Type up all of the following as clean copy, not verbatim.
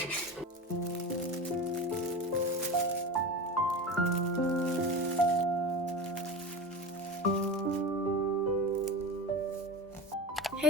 Hey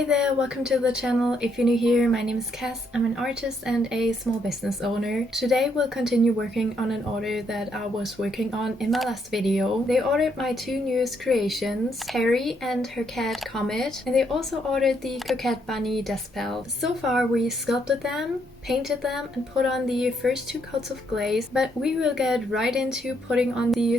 there, welcome to the channel. If you're new here, my name is Cass. I'm an artist and a small business owner. Today we'll continue working on an order that I was working on in my last video. They ordered my two newest creations, Perry and her cat Comet, and they also ordered the Coquette Bunny desk belt. So far we sculpted them, painted them, and put on the first two coats of glaze, but we will get right into putting on the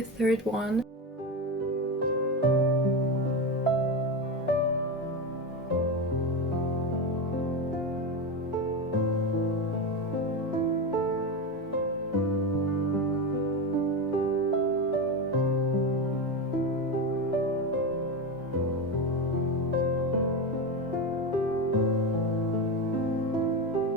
third one.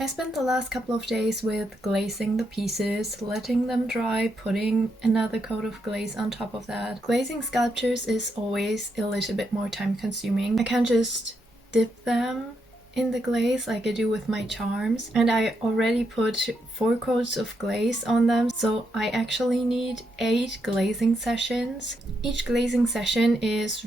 I spent the last couple of days with glazing the pieces, letting them dry, putting another coat of glaze on top of that. Glazing sculptures is always a little bit more time consuming. I can't just dip them in the glaze like I do with my charms, and I already put 4 coats of glaze on them, so I actually need 8 glazing sessions. Each glazing session is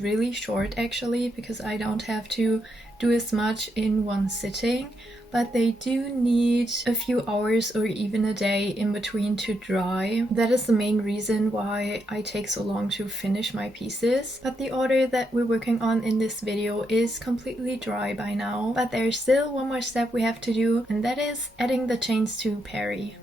really short actually, because I don't have to do as much in one sitting, but they do need a few hours or even a day in between to dry. That is the main reason why I take so long to finish my pieces. But the order that we're working on in this video is completely dry by now, but there's still one more step we have to do, and that is adding the chains to Perry.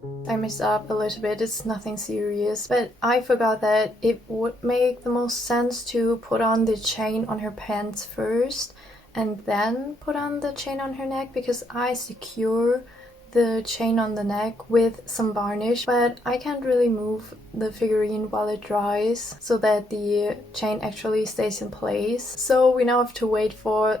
I messed up a little bit, it's nothing serious, but I forgot that it would make the most sense to put on the chain on her pants first and then put on the chain on her neck, because I secure the chain on the neck with some varnish, but I can't really move the figurine while it dries so that the chain actually stays in place. So we now have to wait for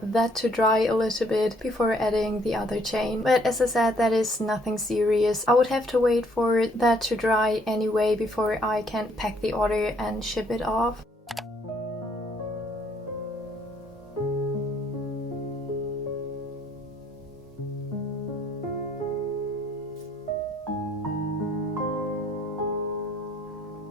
that to dry a little bit before adding the other chain. But as I said, that is nothing serious. I would have to wait for that to dry anyway before I can pack the order and ship it off.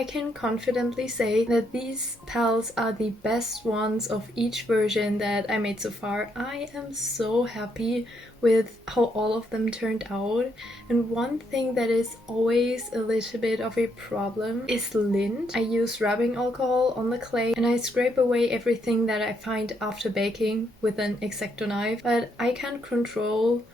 I can confidently say that these pals are the best ones of each version that I made so far. I am so happy with how all of them turned out. And one thing that is always a little bit of a problem is lint. I use rubbing alcohol on the clay and I scrape away everything that I find after baking with an X-Acto knife, but I can't control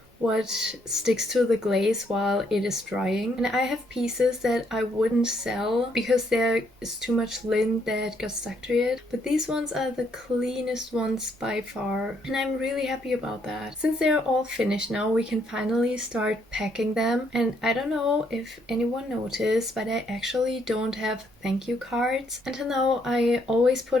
what sticks to the glaze while it is drying. And I have pieces that I wouldn't sell because there is too much lint that got stuck to it, but these ones are the cleanest ones by far, and I'm really happy about that. Since they're all finished now, we can finally start packing them. And I don't know if anyone noticed, but I actually don't have thank you cards. Until now I always put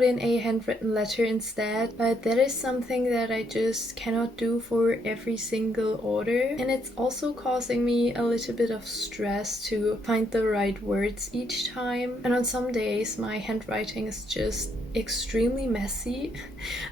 in a handwritten letter instead, but that is something that I just cannot do for every single order, and it's also causing me a little bit of stress to find the right words each time. And on some days my handwriting is just extremely messy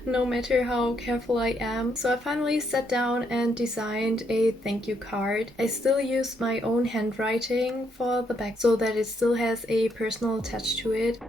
no matter how careful I am. So I finally sat down and designed a thank you card. I still use my own handwriting for the back so that it still has a personal touch to it.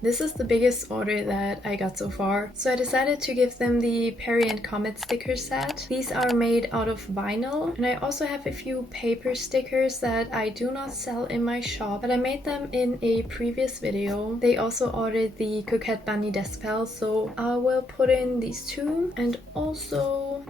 This is the biggest order that I got so far, so I decided to give them the Perry and Comet sticker set. These are made out of vinyl, and I also have a few paper stickers that I do not sell in my shop, but I made them in a previous video. They also ordered the Coquette Bunny desk pals, so I will put in these two and also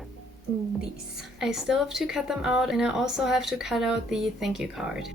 these. I still have to cut them out, and I also have to cut out the thank you card.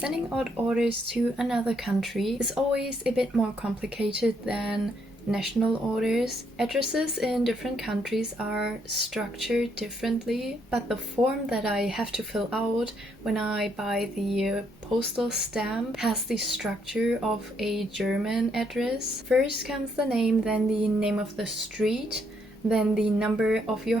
sending out orders to another country is always a bit more complicated than national orders. Addresses in different countries are structured differently, but the form that I have to fill out when I buy the postal stamp has the structure of a German address. First comes the name, then the name of the street, then the number of your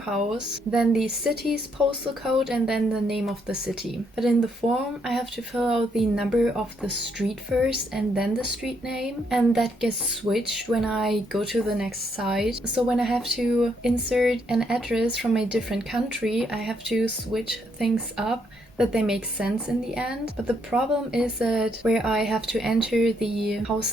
house, then the city's postal code, and then the name of the city. But in the form, I have to fill out the number of the street first and then the street name, and that gets switched when I go to the next site. So when I have to insert an address from a different country, I have to switch things up that they make sense in the end. But the problem is that where I have to enter the house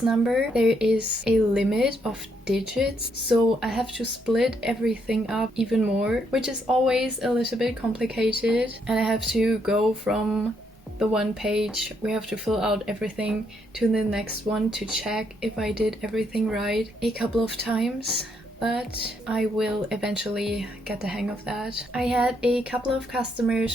number, there is a limit of digits, so I have to split everything up even more, which is always a little bit complicated, and I have to go from the one page we have to fill out everything to the next one to check if I did everything right a couple of times. But I will eventually get the hang of that. I had a couple of customers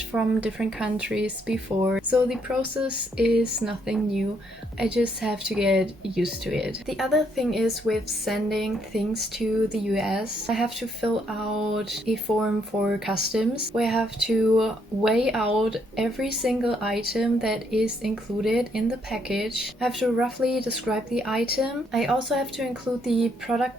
from different countries before, so the process is nothing new. I just have to get used to it. The other thing is with sending things to the US, I have to fill out a form for customs where I have to weigh out every single item that is included in the package. I have to roughly describe the item. I also have to include the product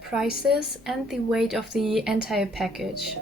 prices and the weight of the entire package.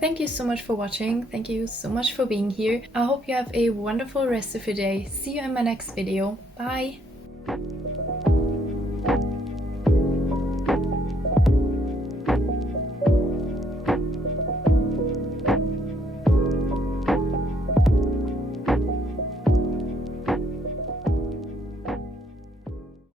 Thank you so much for watching. Thank you so much for being here. I hope you have a wonderful rest of your day. See you in my next video. Bye!